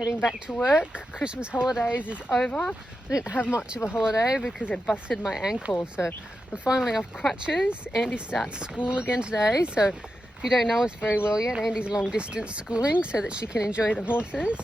heading back to work. Christmas holidays is over. I didn't have much of a holiday because I busted my ankle, so I'm finally off crutches. Andy starts school again today, so if you don't know us very well yet, Andy's long distance schooling so that she can enjoy the horses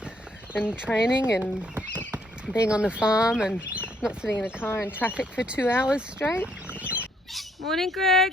and training and being on the farm and not sitting in a car in traffic for 2 hours straight. Morning, Greg.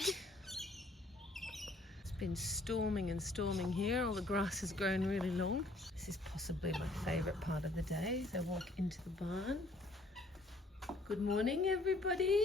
It's been storming and storming here. All the grass has grown really long. This is possibly my favourite part of the day as I walk into the barn. Good morning, everybody.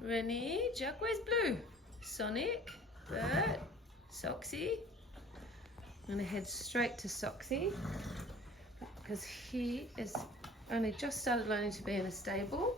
Rennie, Jack, where's Blue? Sonic, Bert, Soxy. I'm going to head straight to Soxy because he is only just started learning to be in a stable.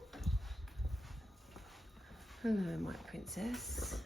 Hello, my princess.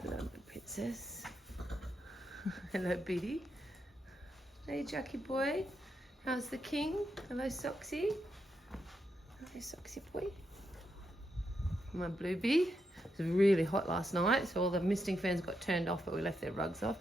Hello, my princess. Hello, Biddy. Hey, Jackie boy. How's the king? Hello, Soxy. Hello, Soxy boy. My Bluebee. It was really hot last night, so all the misting fans got turned off, but we left their rugs off.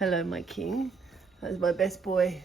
Hello, my king. That was my best boy.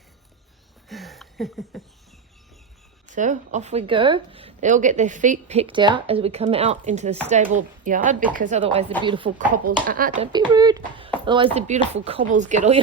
So off we go. They all get their feet picked out as we come out into the stable yard because otherwise the beautiful cobbles, don't be rude. Otherwise the beautiful cobbles get all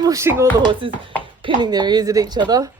mushing all the horses, pinning their ears at each other.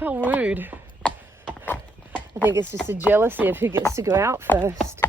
How rude. I think it's just a jealousy of who gets to go out first.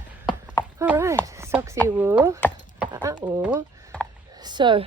All right, Soxy woo. Woo. So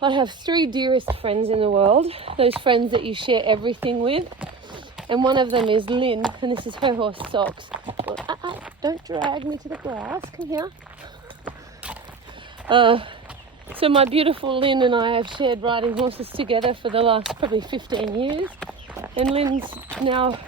I have 3 dearest friends in the world. Those friends that you share everything with. And one of them is Lynn, and this is her horse, Socks. Well, don't drag me to the grass. Come here. So my beautiful Lynn and I have shared riding horses together for the last probably 15 years. And Lynn's now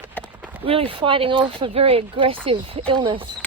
really fighting off a very aggressive illness.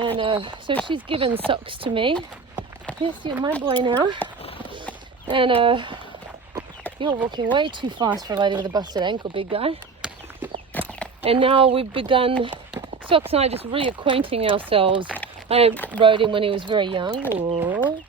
And so she's given Socks to me. Yes, you're my boy now. And you're walking way too fast for a lady with a busted ankle, big guy. And now we've begun, Socks and I, just reacquainting ourselves. I rode him when he was very young. Aww.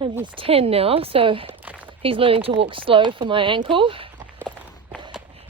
And he's 10 now, so he's learning to walk slow for my ankle.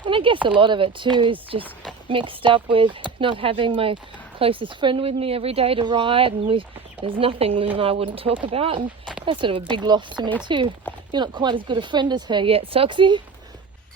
And I guess a lot of it too is just mixed up with not having my closest friend with me every day to ride, and there's nothing Lynn and I wouldn't talk about, and that's sort of a big loss to me too. You're not quite as good a friend as her yet, Soxy.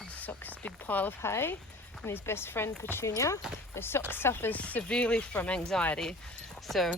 Sock's big pile of hay and his best friend Petunia. So Sock suffers severely from anxiety, so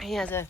he has a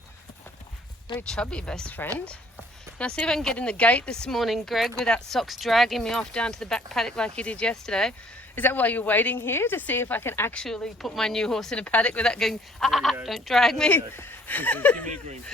very chubby best friend. Now see if I can get in the gate this morning, Greg, without Socks dragging me off down to the back paddock like he did yesterday. Is that why you're waiting here, to see if I can actually put my new horse in a paddock without going, don't drag me? Give me a green, please.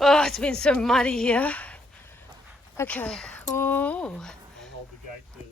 Oh, it's been so muddy here. Okay. Oh. I'll hold the gate right there.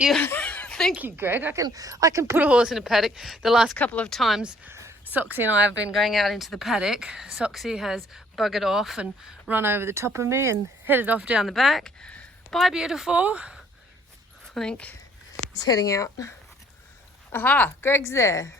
Yeah. Thank you, Greg. I can put a horse in a paddock. The last couple of times Soxy and I have been going out into the paddock, Soxy has buggered off and run over the top of me and headed off down the back. Bye, beautiful. I think he's heading out. Aha, Greg's there.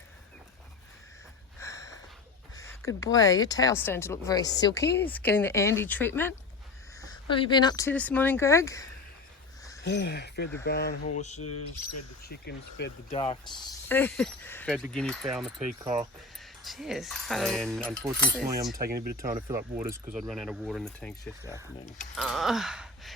Good boy. Your tail's starting to look very silky. It's getting the Andy treatment. What have you been up to this morning, Greg? Yeah, fed the barn horses, fed the chickens, fed the ducks, fed the guinea fowl and the peacock. Cheers. And unfortunately this morning I'm taking a bit of time to fill up waters because I'd run out of water in the tanks yesterday afternoon.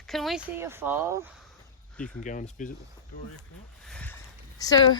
Can we see your foal? You can go and visit the door if you want. So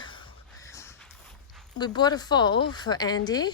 we bought a foal for Andy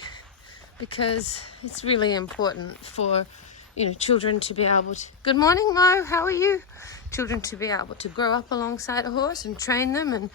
because it's really important for children to be able to... Good morning, Mo. How are you? Children to be able to grow up alongside a horse and train them. And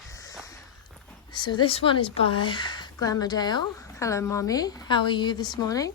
so this one is by Glamourdale. Hello, Mommy. How are you this morning?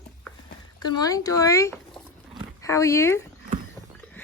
Good morning, Dory. How are you?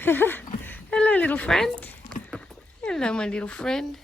Hello, little friend. Hello, my little friend.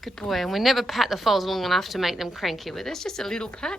Good boy. And we never pat the foals long enough to make them cranky with us. Just a little pat.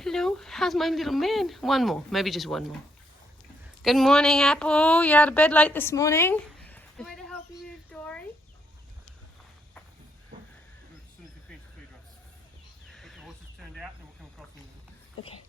Hello. How's my little man? One more. Maybe just one more. Good morning, Apple. You out of bed late this morning? Want me to help you move, Dory? As soon as you finish the feed runs. Get the horses turned out and we'll come across and... Okay.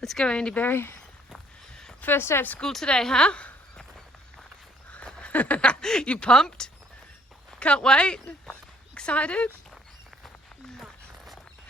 Let's go, Andy Berry. First day of school today, huh? You pumped? Can't wait? Excited? No.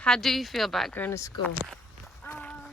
How do you feel about going to school? I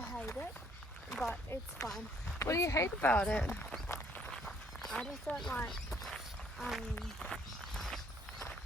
hate it, but it's fun. What do you hate about it? I just don't like,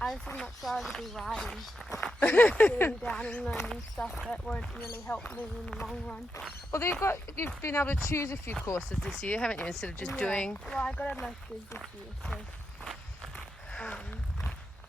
I just would much rather be riding than sitting down and learning stuff that won't really help me in the long run. Well, you've been able to choose a few courses this year, haven't you? Instead of just doing. Well, I got electives this year, so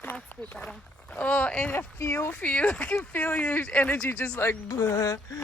that's a bit better. Oh, and I feel for you. I can feel your energy just like blah. But I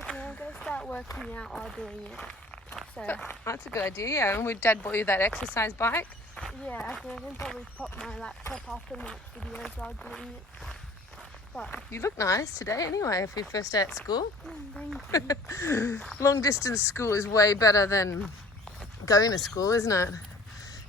think I'm going to start working out while doing it. So That's a good idea, yeah. And would Dad bought you that exercise bike? yeah, I think I can probably pop my laptop up and watch videos while doing it. But You look nice today anyway, for your first day at school. thank you. Long distance school is way better than going to school, isn't it?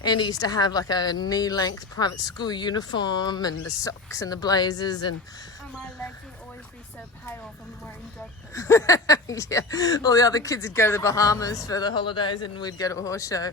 Andy used to have like a knee-length private school uniform and the socks and the blazers and And my legs would always be so pale from wearing joggers. yeah, all the other kids would go to the Bahamas for the holidays and we'd go to a horse show.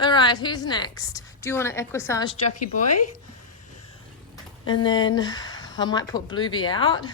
All right, who's next? Do you want an equissage jockey boy? And then I might put Bluebee out.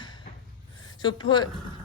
So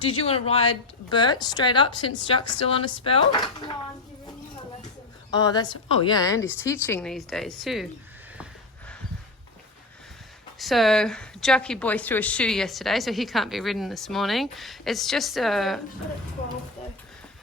did you want to ride Bert straight up since Jack's still on a spell? No, I'm giving him a lesson. Oh yeah, Andy's teaching these days too. So Jockey Boy threw a shoe yesterday, so he can't be ridden this morning. It's just Put it at 12 though.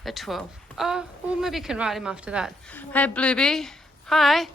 at 12. Oh, well maybe you can ride him after that. Hey Bluebee, hi.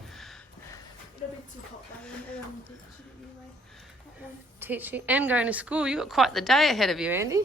It'll be too hot by then, and I'm teaching anyway. That one. Teaching and going to school. You've got quite the day ahead of you, Andy.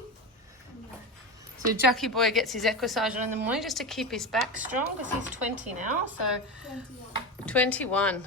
So Jockey Boy gets his equissage on in the morning just to keep his back strong because he's 20 now, so 21. 21.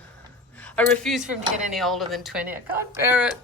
I refuse for him to get any older than 20. I can't bear it.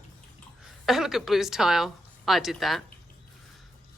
Look at Blue's tile. I did that.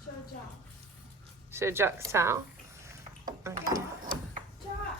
So Jack. So Jack's tile. Okay. Jack.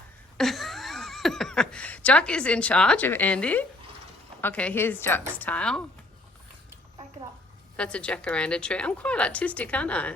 Jack is in charge of Andy. Okay, here's Jack's tile. Back it up. That's a jacaranda tree. I'm quite artistic, aren't I?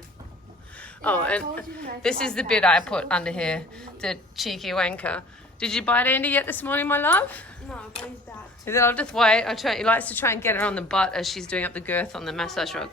Oh, I and told you to make this it is the like bit that. I put under here, the cheeky wanker. Did you bite Andy yet this morning, my love? No, but he's bad. He said, I'll just wait. He likes to try and get her on the butt as she's doing up the girth on the massage rug.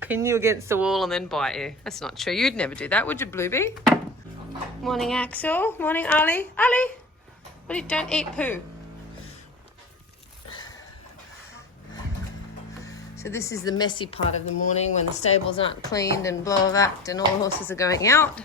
Pin you against the wall and then bite you. That's not true. You'd never do that, would you, Bluebee? Morning, Axel. Morning, Ali. Ali, don't eat poo. So this is the messy part of the morning when the stables aren't cleaned and blow-vacked and all the horses are going out.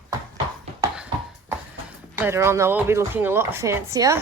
Later on they'll all be looking a lot fancier.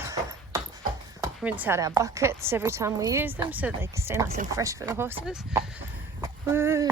Rinse out our buckets every time we use them so they can stay nice and fresh for the horses. Woo.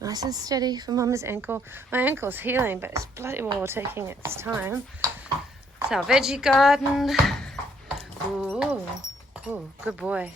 Nice and steady for Mama's ankle. My ankle's healing, but it's bloody well taking its time. It's our veggie garden. Ooh, good boy.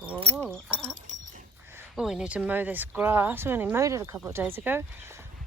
Oh, we need to mow this grass. We only mowed it a couple of days ago.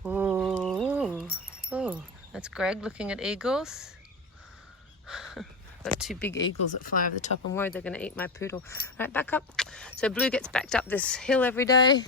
Oh, that's Greg looking at eagles. Got two big eagles that fly over the top. I'm worried they're going to eat my poodle. All right, back up. So Blue gets backed up this hill every day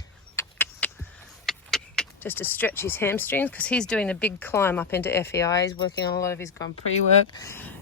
just to stretch his hamstrings because he's doing the big climb up into FEI. He's working on a lot of his Grand Prix work.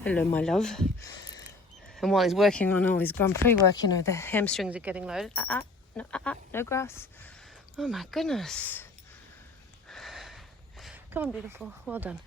Hello, my love. And while he's working on all his Grand Prix work, you know, the hamstrings are getting loaded. No grass. Oh my goodness. Come on, beautiful. Well done.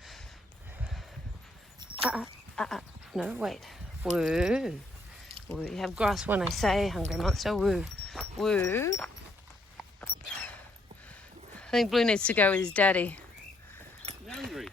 No, wait. Woo. Woo. You have grass when I say, hungry monster. Woo. Woo. I think Blue needs to go with his daddy. You hungry?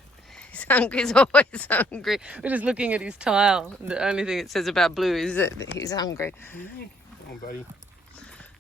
He's hungry. He's always hungry. We're just looking at his tile. The only thing it says about Blue is that he's hungry. Yeah. Come on, buddy.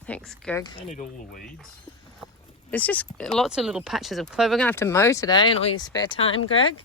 Thanks, Greg. Don't eat all the weeds. There's just lots of little patches of clover. We're going to have to mow today in all your spare time, Greg.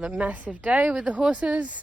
A massive day with the horses.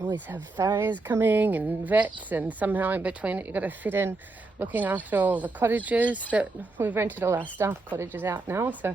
Always have farriers coming and vets, and somehow in between it you've got to fit in looking after all the cottages that we've rented all our staff cottages out now, so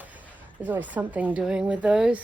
there's always something doing with those.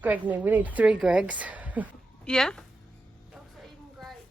Greg, we need 3 Gregs. Yeah? Dogs are eating grapes.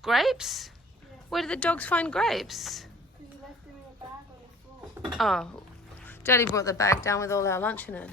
Grapes? Yes. Where did the dogs find grapes? Because you left them in a bag on the floor. Oh, Daddy brought the bag down with all our lunch in it.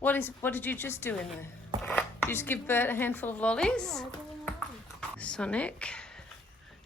What did you just do in there? Did you just give Bert a handful of lollies? Yeah, I gave them away. Sonic.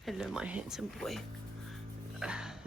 Hello, my handsome boy.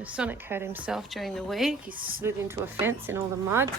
Sonic hurt himself during the week. He slid into a fence in all the mud.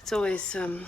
It's always, the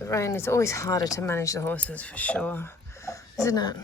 rain is always harder to manage the horses for sure, isn't it?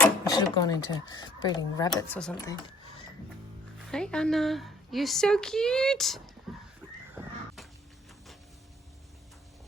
I should have gone into breeding rabbits or something. Hey, Anna, you're so cute.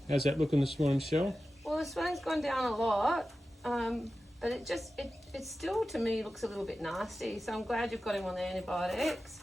How's that looking this morning, Shell? Well, the swelling's gone down a lot, but it still, to me, looks a little bit nasty. So I'm glad you've got him on the antibiotics.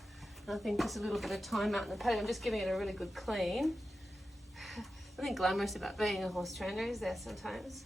I think just a little bit of time out in the paddock. I'm just giving it a really good clean. Nothing glamorous about being a horse trainer, is there sometimes?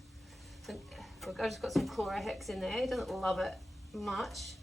Look, I just got some Chlorohex in there. He doesn't love it much.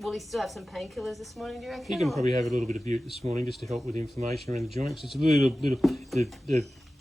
Will he still have some painkillers this morning, do you reckon? He can probably have a little bit of bute this morning just to help with inflammation around the joints. It's a little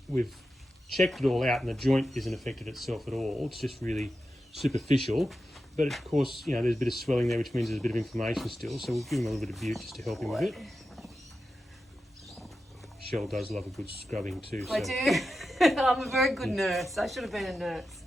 we've checked it all out and the joint isn't affected itself at all. It's just really superficial. But of course, you know, there's a bit of swelling there, which means there's a bit of inflammation still. So we'll give him a little bit of bute just to help him with it. Shell does love a good scrubbing too. So. I do. I'm a very good nurse. I should have been a nurse.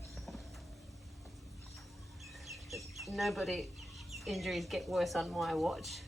Nobody injuries get worse on my watch.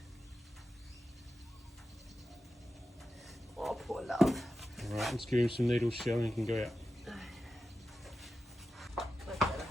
Oh, poor love. Alright, let's give him some needles, Shell, and he can go out. Much better.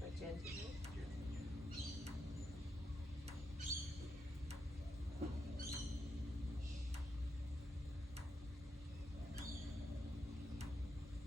Quite gentle.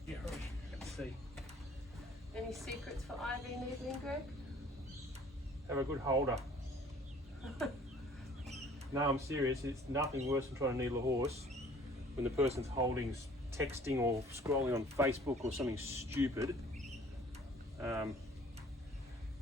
Yeah, let's see. Any secrets for Ivy needling, Greg? Have a good holder. No, I'm serious. It's nothing worse than trying to needle a horse when the person's holding, texting or scrolling on Facebook or something stupid. Because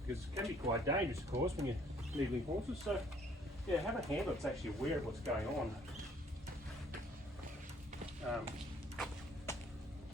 it can be quite dangerous, of course, when you're needling horses. So, yeah, have a handler that's actually aware of what's going on.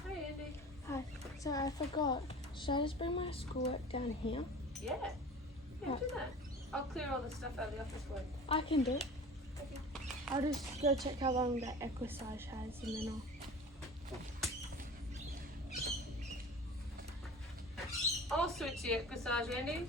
Hey, Andy. Hi. So I forgot. Should I just bring my schoolwork down here? Yeah. Yeah, do that. I'll clear all the stuff out of the office for you. I can do it. Okay. I'll just go check how long that equissage has and then I'll switch the equissage, Andy.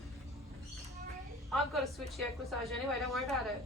I've got to switch the equissage anyway, don't worry about it.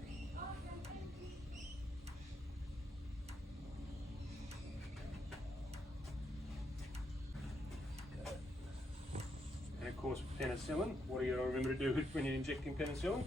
And of course, penicillin. What do you remember to do when you're injecting penicillin?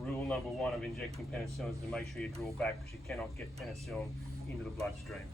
Rule number one of injecting penicillin is to make sure you draw back because you cannot get penicillin into the bloodstream.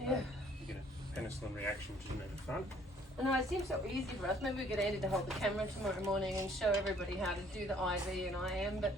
Yeah. You get a penicillin reaction, which is never fun. No, it seems so easy for us. Maybe we get Andy to hold the camera tomorrow morning and show everybody how to do the IV and IM, but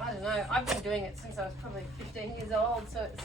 I don't know. I've been doing it since I was probably 15 years old, so it's...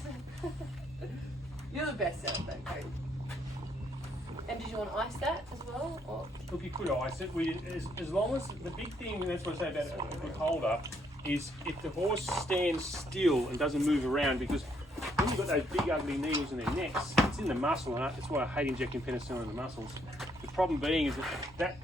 You're the best at it, though, Cody. And did you want to ice that as well? Or? Look, you could ice it. As long as the big thing, that's what I say about a good holder, is if the horse stands still and doesn't move around, because when you've got those big ugly needles in their necks, it's in the muscle, and that's why I hate injecting penicillin in the muscles. The problem being is that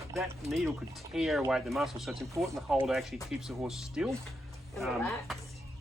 needle could tear away at the muscle, so it's important the holder actually keeps the horse still.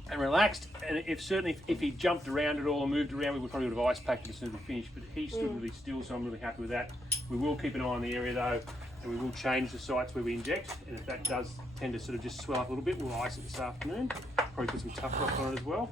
And relaxed, and if he jumped around at all or moved around, we would probably would have ice packed it as soon as we finished, but he stood really still, so I'm really happy with that. We will keep an eye on the area though, and we will change the sites where we inject, and if that does tend to sort of just swell up a little bit, we'll ice it this afternoon. Probably put some Tough Rock on it as well,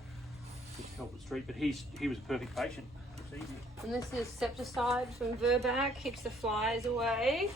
just to help with street, but he was a perfect patient. It's easy. And this is septicide from Verbac, keeps the flies away,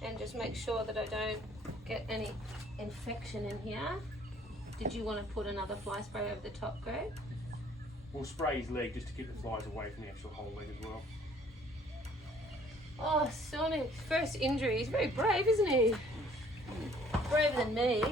and just make sure that I don't get any infection in here. Did you want to put another fly spray over the top, Greg? We'll spray his leg just to keep the flies away from the actual whole leg as well. Oh, Sonic, first injury. He's very brave, isn't he? Braver than me.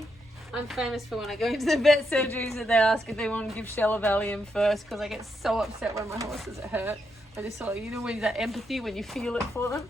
I'm famous for when I go into the vet surgeries that they ask if they want to give Shell a Valium first, because I get so upset when my horses are hurt. I just thought, you know, when that empathy, when you feel it for them.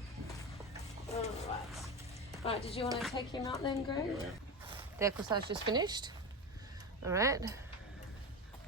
All right. Right, did you want to take him out then, Greg? The equissage just finished. All right.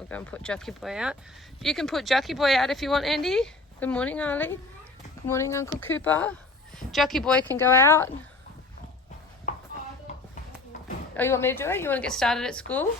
I'll go and put Jucky Boy out. You can put Jucky Boy out if you want, Andy. Good morning, Arlie. Good morning, Uncle Cooper. Jucky Boy can go out. Oh, you want me to do it? You want to get started at school?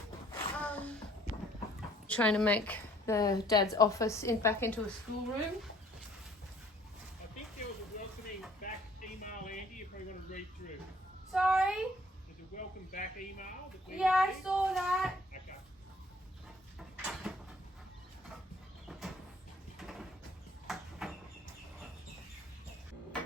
Trying to make the dad's office back into a schoolroom. I think there was a welcoming back email, Andy, if we want to read through. Sorry? There's a welcome back email. That we Yeah, I received. saw that. Okay.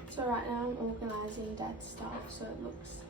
So right now I'm organising Dad's stuff so it looks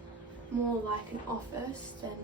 more like an office than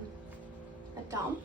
a dump.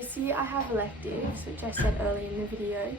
This year I have electives, which I said earlier in the video,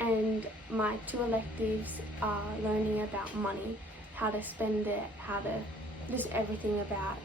and my 2 electives are learning about money, how to spend it, how to just everything about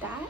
that.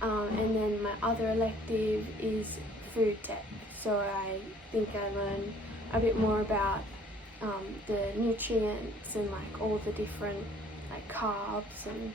And then my other elective is food tech, so I think I learn a bit more about the nutrients and like all the different like carbs and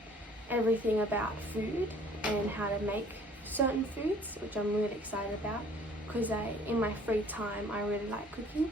everything about food and how to make certain foods, which I'm really excited about because in my free time I really like cooking,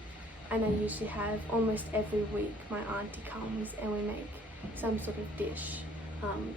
and I usually have almost every week my auntie comes and we make some sort of dish,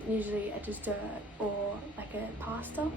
usually a dessert or like a pasta,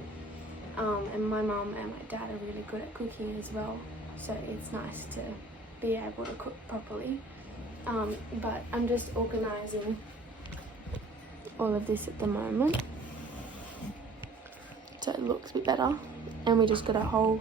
and my mum and my dad are really good at cooking as well, so it's nice to be able to cook properly. But I'm just organising all of this at the moment so it looks a bit better, and we just got a whole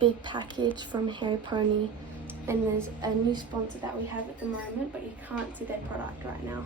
big package from Hairy Pony, and there's a new sponsor that we have at the moment but you can't see their product right now,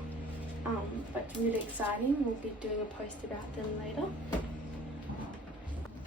but it's really exciting. We'll be doing a post about them later.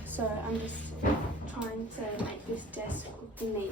So I'm just trying to make this desk look neat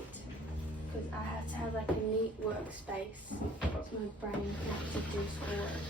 because I have to have like a neat workspace so my brain can actually do schoolwork.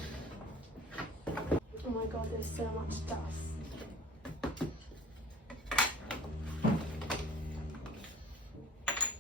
Oh my god, there's so much dust.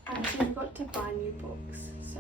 Actually, I've got to buy new books, so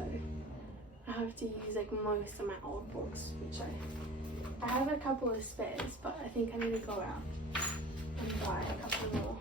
I have to use like most of my old books, which I have a couple of spares, but I think I need to go out and buy a couple more.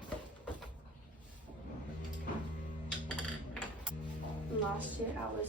Last year I was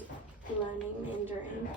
learning Mandarin,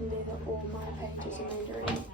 and these are all my pages in Mandarin.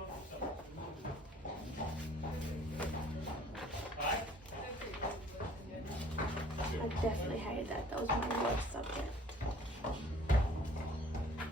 I definitely hated that. That was my worst subject.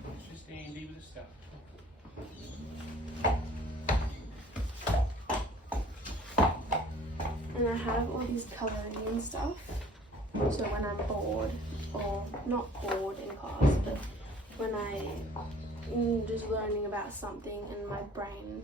It's just Andy with the stuff. And I have all these colouring and stuff, so when I'm bored, or not bored in class, but when I'm just learning about something and my brain,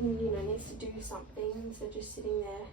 needs to do something instead of just sitting there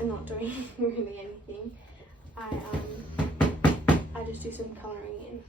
and not doing really anything, I just do some colouring in,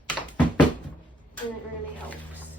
and it really helps.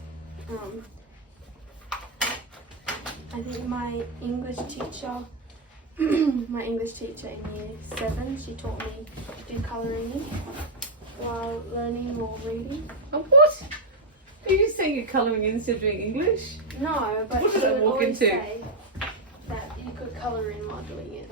I think my English teacher in year 7, she taught me to do colouring in while learning more reading. Oh, what? Are you saying you're colouring in instead of doing English? No, but What she did I would walk always into? say that you could colour in while doing it.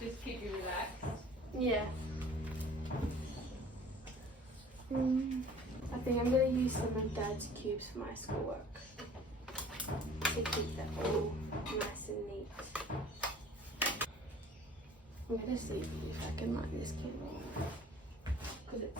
Just keep you relaxed. Yeah. I think I'm going to use some of Dad's cubes for my schoolwork to keep that all nice and neat. I'm going to see if I can light this candle because it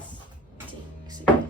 stinks again.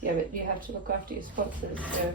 Yeah, but you have to look after your sponsors, so.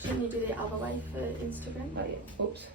Shouldn't you do the other way for Instagram? Oh yeah, oops.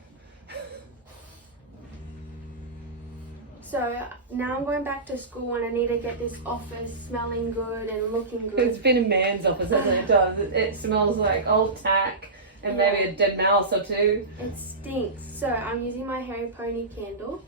So now I'm going back to school and I need to get this office smelling good and looking good. It's been a man's office, hasn't it? It does. It smells like old tack and maybe a dead mouse or two. It stinks. So I'm using my Hairy Pony candle.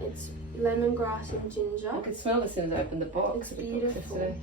It's lemongrass and ginger. I could smell as soon as I opened the box. It's beautiful.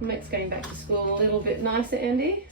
Makes going back to school a little bit nicer, Andy.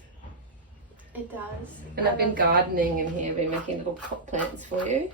It does. And I've been gardening in here. I've been making little pot plants for you.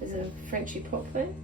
There's a Frenchy pot plant.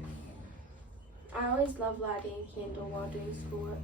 I always love lighting a candle while doing schoolwork.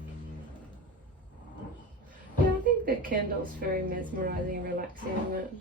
Yeah, I think the candle's very mesmerising and relaxing, isn't it?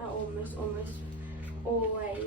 I almost always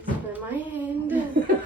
burn my hand.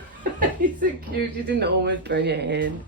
You're so cute, you didn't almost burn your hand.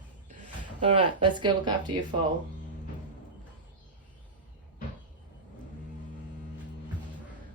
Alright, let's go look after your foal.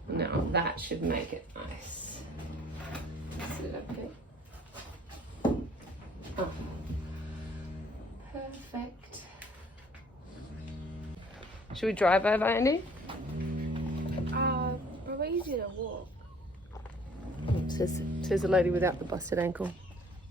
Now that should make it nice. Sit it up here. Oh. Perfect. Should we drive over, Andy? Probably easier to walk. Says the lady without the busted ankle.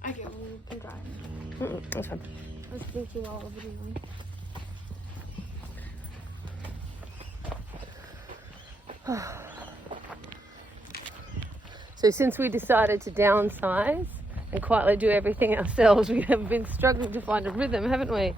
Okay, well, we can drive. That's fine. I was thinking while we're videoing. So since we decided to downsize and quietly do everything ourselves, we have been struggling to find a rhythm, haven't we?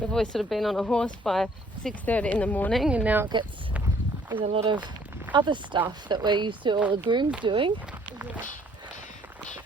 We've always sort of been on a horse by 6:30 in the morning, and now there's a lot of other stuff that we're used to all the grooms doing. Yeah.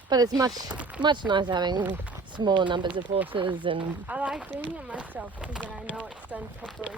But it's much nicer having smaller numbers of horses, and I like doing it myself because then I know it's done properly.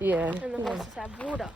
yeah. And the horses have water.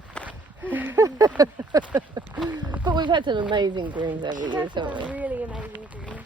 But we've had some amazing grooms over the years, That's haven't we? a really amazing green.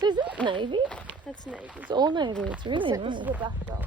So is that navy? That's navy. It's all navy. It's really Except this is nice. a black belt.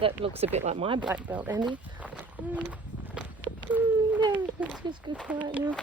That looks a bit like my black belt, Andy. Yeah, it's just good quiet now.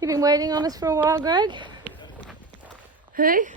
You've been waiting on us for a while, Greg? Hey?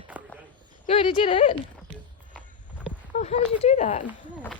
You already did it? Oh, how did you do that? Yeah.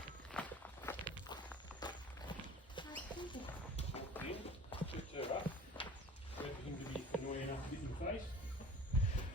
Shift her up. Wait for him to be annoying enough to get in the face.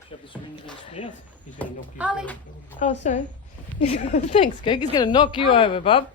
Shove the syringe in his mouth. He's going to knock you Ollie. Oh, sorry. Thanks, Greg. He's going to knock you over, bub.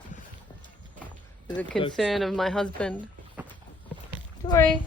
There's a concern of my husband. Dory.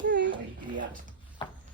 Dory. Idiot.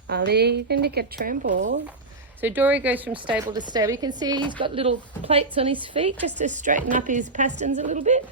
Ali, you're going to get trampled. So Dory goes from stable to stable. You can see he's got little plates on his feet just to straighten up his pasterns a little bit.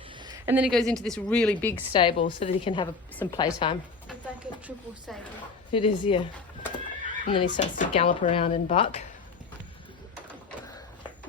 And then he goes into this really big stable so that he can have some playtime. It's like a triple stable. It is, yeah. And then he starts to gallop around and buck.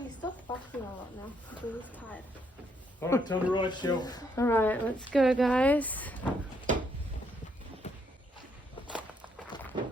He stopped bucking a lot now. He was tired. Alright, time to ride, Shell. All right, let's go, guys.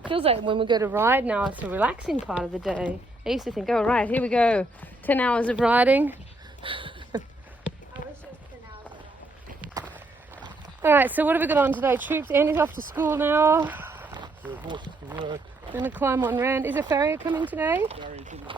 Feels like when we go to ride now, it's a relaxing part of the day. I used to think, oh, right, here we go. 10 hours of riding. I wish it was 10 hours. All right, so what have we got on today, troops? Andy's off to school now. The horses to work. Going to climb on Rand. Is a farrier coming today? Gary didn't know.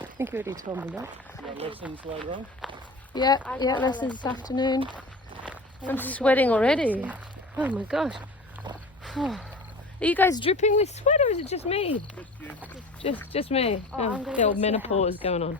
I think you already told me that. You got lessons later on? Yeah, I yeah, got a lessons this lesson. afternoon. I'm you got sweating a already. lesson? Oh my gosh. Oh. Are you guys dripping with sweat, or is it just me? Just me. Oh, I'm gonna The old go to the menopause house. going on.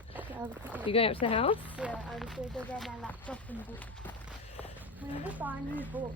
You going up to the house? Yeah, I'm just going to go grab my laptop and books. We need to buy new books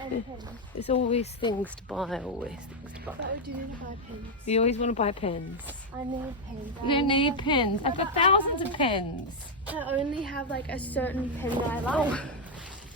and pens. There's always things to buy, always things to buy. But we do need to buy pens. You always want to buy pens. I need pens. You don't need pens. I've got thousands of pens. I only have like a certain pen that I like.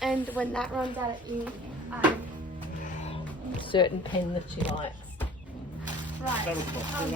And when that runs out at uni, Certain pen that she likes. right. That was fun.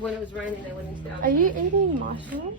When it was raining, they went into the Are you eating marshmallows?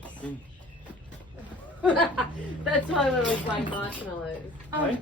That's why we were playing marshmallows. Hey?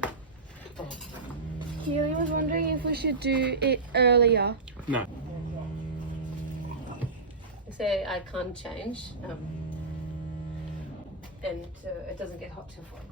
Keely was wondering if we should do it earlier. No. Say I can't change, and it doesn't get hot till 4 o'clock.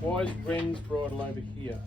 Why is Bren's bridle over here?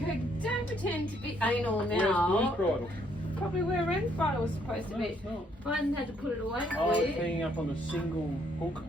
Greg, don't pretend to be anal Where's now. Blue's bridle? Probably where Ren's bridle was supposed to No, be. it's not. I had to put it away. Oh, it's hanging up on the single hook.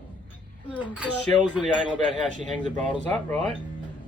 Oh, God. Shell's really anal about how she hangs the bridles up, right?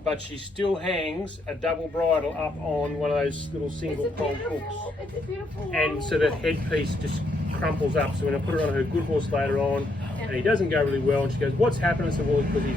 But she still hangs a double bridle up on one of those little single prong hooks. It's a beautiful And so the headpiece just crumples up. So when I put it on her good horse later on, and he doesn't go really well, and she goes, "What's happened?" I said, "Well, it's because he."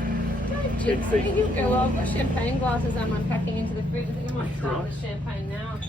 Don't jinx it. He'll go well. I've got champagne glasses I'm unpacking into the fridge. I think I might start with champagne now. It's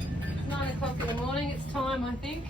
9 o'clock in the morning. It's time, I think.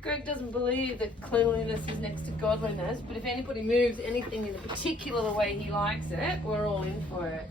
Greg doesn't believe that cleanliness is next to godliness, but if anybody moves anything in a particular way he likes it, we're all in for it.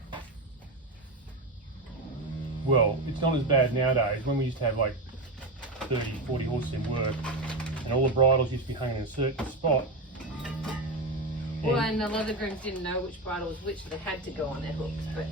Well, it's not as bad nowadays. When we used to have like 30, 40 horses in work, and all the bridles used to be hanging in a certain spot. Well, and a lot of the grooms didn't know which bridle was which, so they had to go on their hooks. But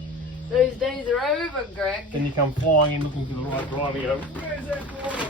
those days are over, Greg. Then you come flying in looking for the right bridle, and you go, where's that bridle?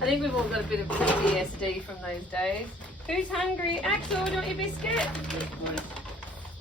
I think we've all got a bit of PTSD from those days. Who's hungry? Axel, do you want your biscuit? Yes, please.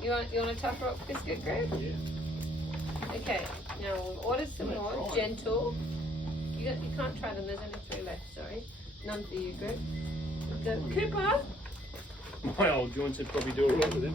You want a tough rock biscuit, Greg? Yeah. Okay, now we'll order some more. Gentle. You can't try them, there's only 3 left, sorry. None for you, Greg. Go. Cooper! My old joints would probably do a lot with it.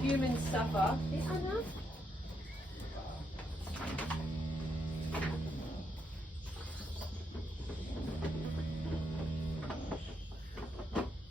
Humans suffer. Yeah, Anna.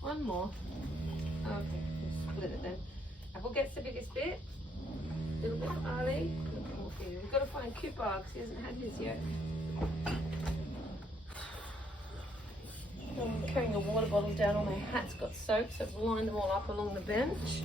One more. Okay, we'll split it then. Apple gets the biggest bit. A little bit for Ali. A little bit more for you. We've got to find Cooper because he hasn't had his yet. I'm carrying the water bottles down. All my hats got soaked, so I've lined them all up along the bench.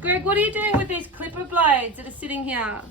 Greg, what are you doing with these clipper blades that are sitting here?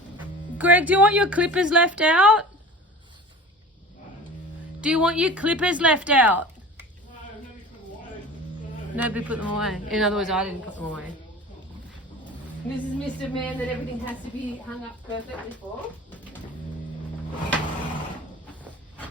Greg, do you want your clippers left out? Do you want your clippers left out? Nobody put them away. In other words, I didn't put them away. This is Mr. Man that everything has to be hung up perfectly for. I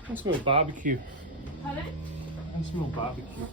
can smell barbecue. Pardon? I can smell barbecue.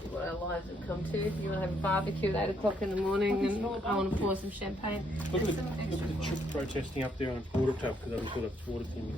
See what our lives have come to. If you want to have a barbecue at 8 o'clock in the morning and I want to pour some champagne. Look at the chooks protesting up there on the quarter tub because I haven't got a water thing.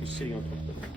She's sitting on top of it.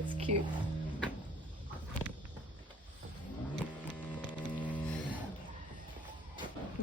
It's cute.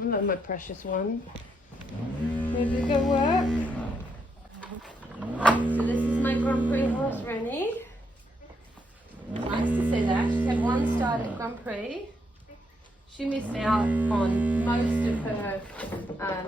Hello, my precious one. Ready to go work? So this is my Grand Prix horse, Rennie. It's nice to see that. She's had one start at Grand Prix. She missed out on most of her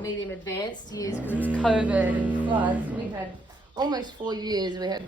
medium advanced years because it was COVID and floods. We had almost 4 years. We had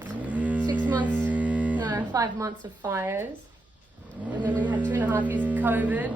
5 months of fires. And then we had 2.5 years of COVID.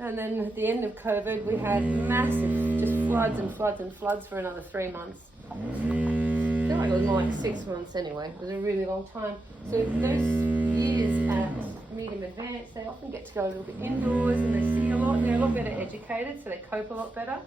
And then at the end of COVID, we had massive just floods and floods and floods for another 3 months. I feel like it was more like 6 months anyway. It was a really long time. So those years at medium advanced, they often get to go a little bit indoors and they see a lot. And they're a lot better educated, so they cope a lot better.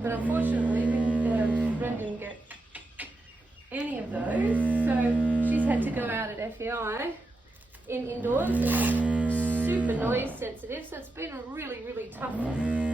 But unfortunately, Ren didn't get any of those. So she's had to go out at FEI indoors. Super noise sensitive, so it's been really, really tough.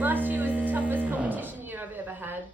Last year was the toughest competition year I've ever had.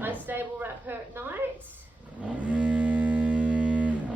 I stable wrap her at night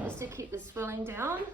just to keep the swelling down.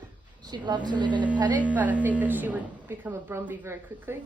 She'd love to live in a paddock, but I think that she would become a Brumby very quickly.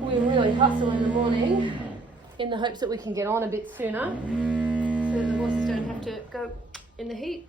We really hustle in the morning in the hopes that we can get on a bit sooner so the horses don't have to go in the heat.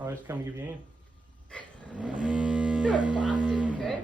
I'll just come and give you a hand. You're a bastard, okay?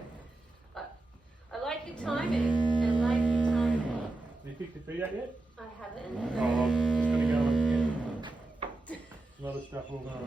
I like your timing. I like your timing. Have you picked your feet up yet? I haven't. Oh, it's going to go on again. Some other stuff all going on.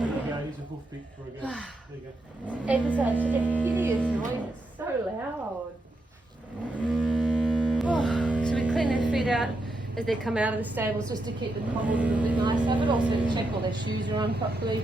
There you go, here's a hoof beat before we go. There you go. Exercise, such a hideous noise. It's so loud. Oh, so we clean their feet out as they come out of the stables just to keep the cobbles a little bit nicer, but also to check all their shoes are on properly.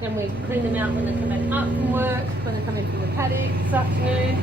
Then we clean them out when they come back up from work, when they come in from the paddock this afternoon.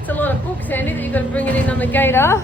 It's a lot of books, Andy, that you've got to bring it in on the gator.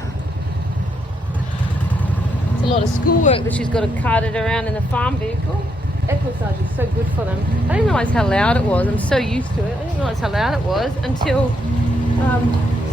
It's a lot of schoolwork that she's got to cart it around in the farm vehicle. Equisage is so good for them. I didn't realise how loud it was. I'm so used to it. I didn't realise how loud it was until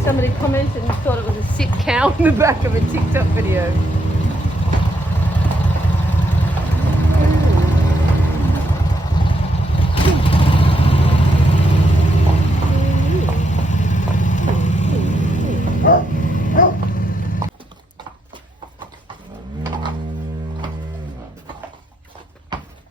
somebody commented and thought it was a sick cow in the back of a TikTok video.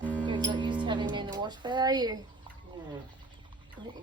You're not used to having me in the wash bay, are you?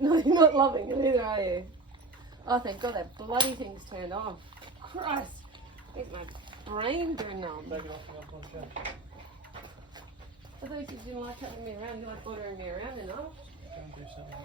No, you're not loving it either, are you? Oh, thank God that bloody thing's turned off. Christ. Makes my brain go numb. Take it off and I'll change. I thought you didn't like having me around. You like ordering me around enough. Go and do something.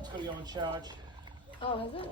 It's got to go on charge. Oh, has it?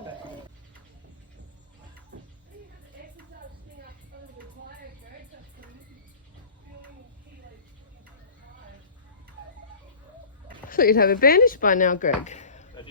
I thought you'd have it bandaged by now, Greg. I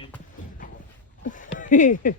did.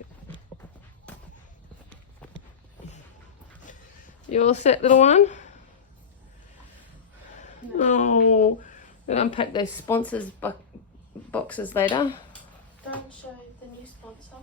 You all set, little one? No. We'll unpack those sponsors boxes later. Don't show the new sponsor.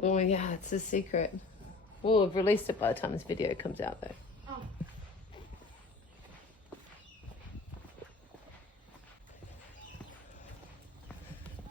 Oh yeah, it's a secret. We'll have released it by the time this video comes out though. Oh.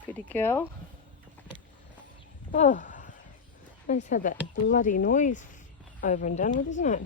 Pretty girl. Oh, nice to have that bloody noise over and done with, isn't it?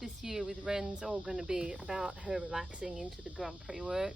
This year with Ren's all going to be about her relaxing into the Grand Prix work.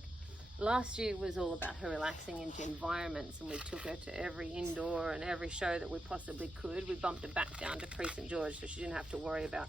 Last year was all about her relaxing into environments, and we took her to every indoor and every show that we possibly could. We bumped her back down to Prix St George so she didn't have to worry about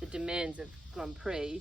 the demands of Grand Prix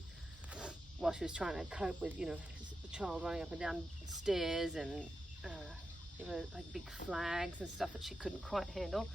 while she was trying to cope with, you know, a child running up and down stairs and like big flags and stuff that she couldn't quite handle.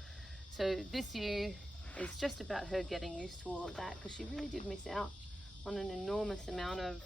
So this year is just about her getting used to all of that, because she really did miss out on an enormous amount of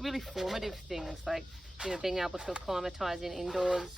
really formative things, like, you know, being able to acclimatise in indoors,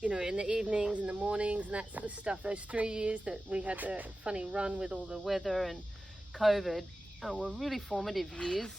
you know, in the evenings, in the mornings, and that sort of stuff. Those 3 years that we had the funny run with all the weather and COVID were really formative years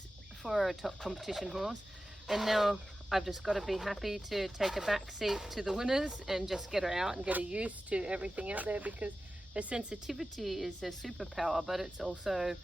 for a top competition horse. And now I've just got to be happy to take a back seat to the winners and just get her out and get her used to everything out there, because her sensitivity is a superpower, but it's also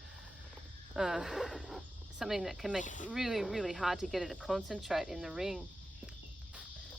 something that can make it really, really hard to get her to concentrate in the ring.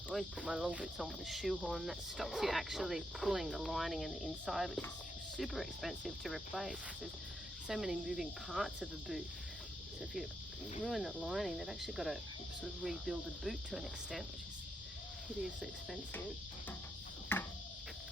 I always put my long boots on with a shoehorn. That stops you actually pulling the lining and the inside, which is super expensive to replace. There's so many moving parts of a boot. So if you ruin the lining, they've actually got to sort of rebuild the boot to an extent, which is hideously expensive.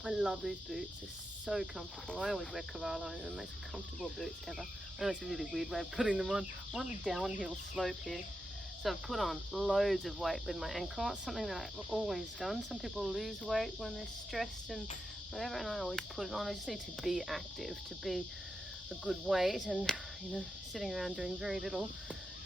I love these boots. They're so comfortable. I always wear Cavallo, and they're the most comfortable boots ever. I know it's a really weird way of putting them on. I'm on a downhill slope here, so I've put on loads of weight with my ankle. It's something that I've always done. Some people lose weight when they're stressed and whatever, and I always put it on. I just need to be active, to be a good weight, and, you know, sitting around doing very little,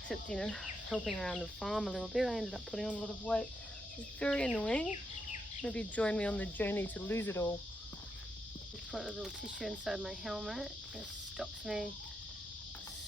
except, you know, helping around the farm a little bit. I ended up putting on a lot of weight. It's very annoying. Maybe join me on the journey to lose it all. Just put a little tissue inside my helmet. It stops me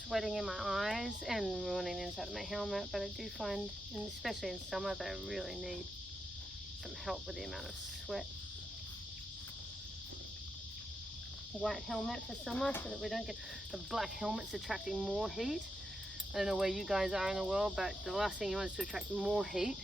sweating in my eyes and ruining the inside of my helmet. But I do find, and especially in summer, that I really need some help with the amount of sweat. White helmet for summer so that we don't get the black helmets attracting more heat. I don't know where you guys are in the world, but the last thing you want is to attract more heat.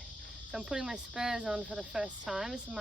So I'm putting my spurs on for the first time. This is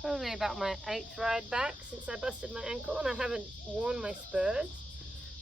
probably about my 8th ride back since I busted my ankle, and I haven't worn my spurs.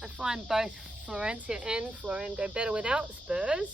I find both Florencia and Florian go better without spurs,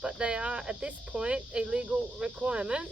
but they are at this point a legal requirement.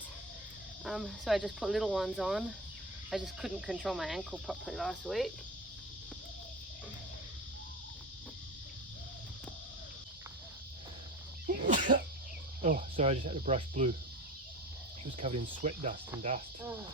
So I just put little ones on. I just couldn't control my ankle properly last week. Oh, sorry, I just had to brush Blue. She was covered in sweat dust and dust. Oh,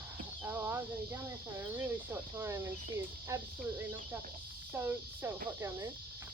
I was only down there for a really short time, and she is absolutely knocked up. It's so hot down there.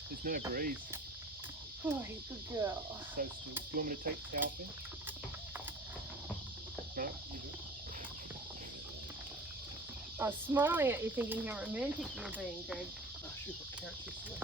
There's no breeze. Oh, you good girl. So still. Do you want me to take the towel in? No? You good? I was smiling at you thinking how romantic you were being, Greg. Oh, shoot, what carrots this way?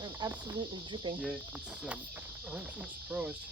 I'm absolutely dripping. Yeah, it's, I'm not surprised.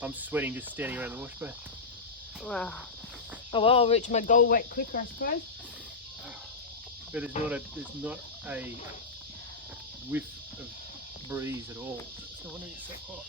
I'm sweating just standing around the wash bay. Wow. Oh well, I'll reach my goal weight quicker, I suppose. But there's not a whiff of breeze at all. So when it's so hot.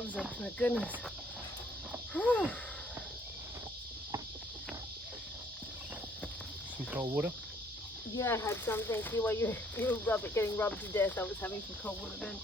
gloves off, my goodness. Whew. Some cold water. Yeah, I had some, thank you. While you love it getting rubbed to death, I was having some cold water then.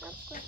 That's good.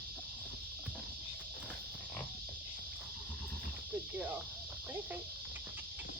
Good girl. Anything?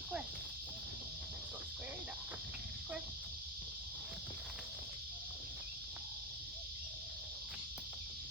Square. Not square either. Square.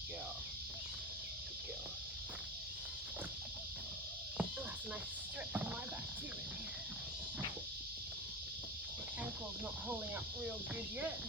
Good girl. Good girl. Oh, that's a nice stretch on my back too, maybe. My ankle's not holding up real good yet.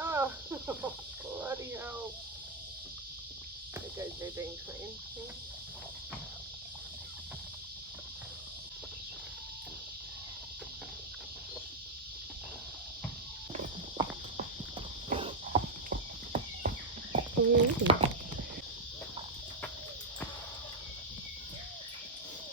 Oh, bloody hell. There goes their being clean.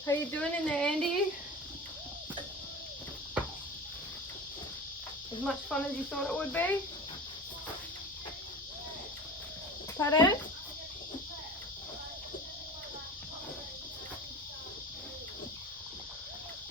How you doing in there, Andy? As much fun as you thought it would be? Pardon?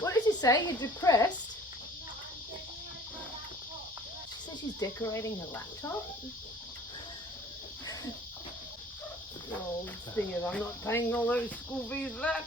What did you say? You're depressed? She said she's decorating her laptop. Oh, thing is, I'm not paying all those school fees for that.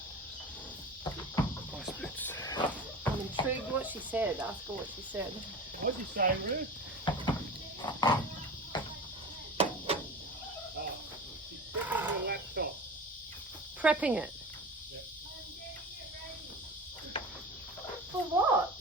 Nice bits. I'm intrigued what she said. Ask her what she said. What'd you say, Ruth? Oh, she's prepping her laptop. Prepping it. Yep. For what?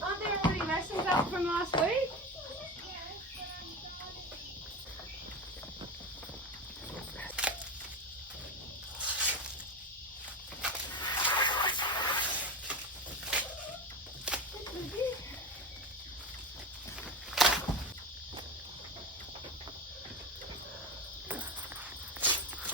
Aren't there already lessons up from last week?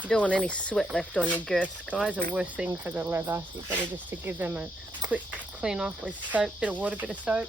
You don't want any sweat left on your girths, guys. The worst thing for the leather. So you've got to just to give them a quick clean off with soap, bit of water, bit of soap.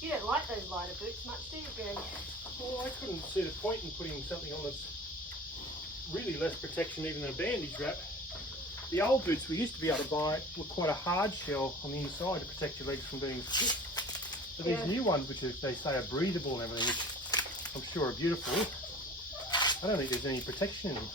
You don't like those lighter boots much, do you, Greg? Well, I couldn't see the point in putting something on that's really less protection even than a bandage wrap. The old boots we used to be able to buy were quite a hard shell on the inside to protect your legs from being stiff. So these new ones, which they say are breathable and everything, which I'm sure are beautiful, I don't think there's any protection in them.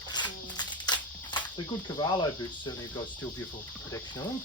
The good Cavallo boots certainly have got still beautiful protection on them.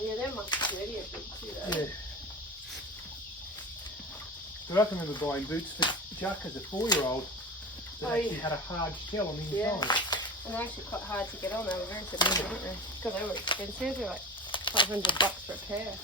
Yeah, they're much sturdier boots too, though. Yeah. But I can remember buying boots for Jack as a 4-year-old that actually had a hard shell on the inside. Yeah. And they're actually quite hard to get on. They were very surprising, weren't they? Because they were expensive. They're like $500 for a pair.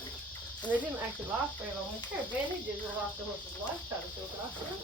And they didn't actually last very long. A pair of bandages will last a horse's lifetime if you look after them.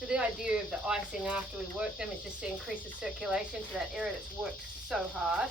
So the idea of the icing after we work them is just to increase the circulation to that area that's worked so hard.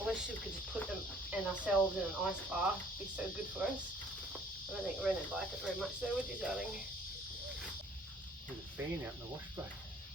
I wish we could just put them and ourselves in an ice bath. It'd be so good for us. I don't think Ren would like it very much though, would you, darling? There's a fan out in the wash bay.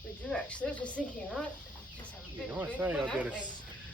We do actually. I was just thinking, right? Just have a Be bit nice, big eh? one, I'll be able aren't to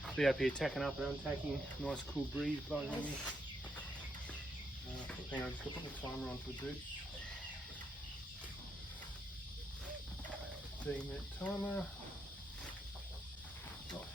we? be up here tacking up and untaking. Nice cool breeze blowing on me. Hang on, I've just got to put the timer on for the boots. 15-minute timer. Oh.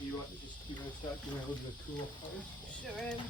You right to just give her a start giving her a little bit of cool off pose? Sure am.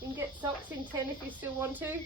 You can get socks in 10 if you still want to.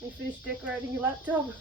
You finish decorating your laptop.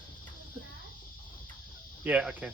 Yeah, I can.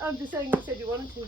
I'm just saying you said you wanted to.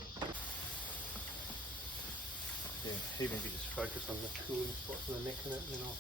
Yeah, even if you just focus on the cooling spot for the neck and it, and then I'll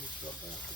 mix it up after.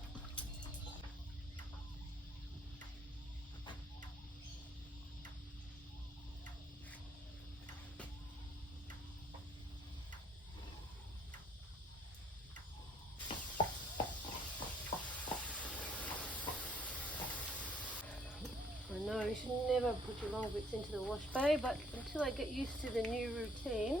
you should never put your long boots into the wash bay, but until I get used to the new routine,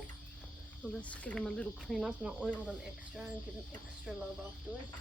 I'll just give them a little clean up and I'll oil them extra and give them extra love afterwards.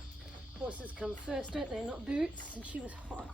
Horses come first, don't they? Not boots. And she was hot.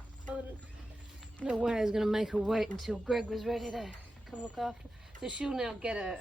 No way I was going to make her wait until Greg was ready to come look after her. So she'll now get a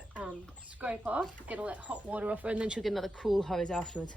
scrape off, get all that hot water off her, and then she'll get another cool hose afterwards.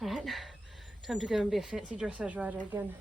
Alright, time to go and be a fancy dressage rider again.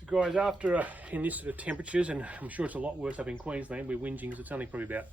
So guys, after in this sort of temperatures, and I'm sure it's a lot worse up in Queensland, we're whinging because it's only probably about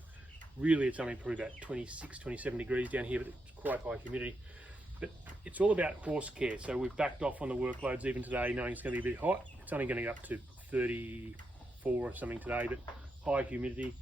26, 27 degrees down here, but it's quite high humidity. But it's all about horse care. So we've backed off on the workloads even today, knowing it's going to be a bit hot. It's only going to get up to 34 or something today, but high humidity.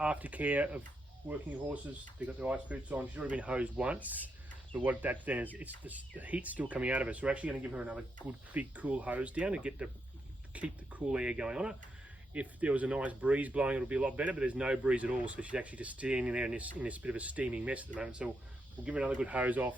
Aftercare of working horses, they've got their ice boots on. She's already been hosed once, but what that then is, it's the heat's still coming out of her. So we're actually going to give her another good big cool hose down to keep the cool air going on her. If there was a nice breeze blowing, it would be a lot better, but there's no breeze at all, so she's actually just standing there in this bit of a steaming mess at the moment. So we'll give her another good hose off.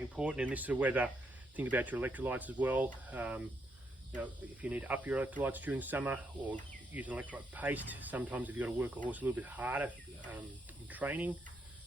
Important in this sort of weather, think about your electrolytes as well. You know, if you need to up your electrolytes during summer, or use an electrolyte paste. Sometimes if you've got to work a horse a little bit harder in training,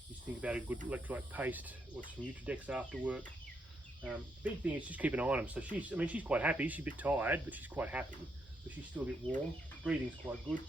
just think about a good electrolyte paste or some Nutridex after work. Big thing is just keep an eye on them. So she's quite happy. She's a bit tired, but she's quite happy. But she's still a bit warm. Breathing's quite good.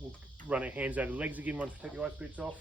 We'll run our hands over the legs again once we take the ice boots off.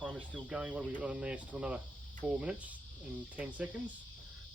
Time is still going. What have we got on there? Still another 4 minutes and 10 seconds.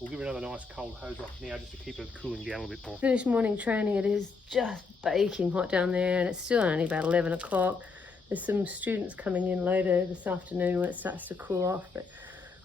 We'll give her another nice cold hose off now just to keep her cooling down a little bit more. Finished morning training. It is just baking hot down there, and it's still only about 11 o'clock. There's some students coming in later this afternoon when it starts to cool off, but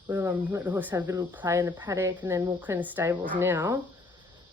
we'll let the horse have a little play in the paddock, and then we'll clean the stables now.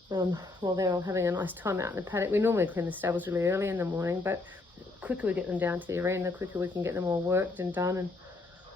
While they're all having a nice time out in the paddock. We normally clean the stables really early in the morning, but the quicker we get them down to the arena, the quicker we can get them all worked and done. And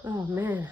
oh man,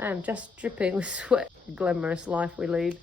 I am just dripping with sweat. Glamorous life we lead.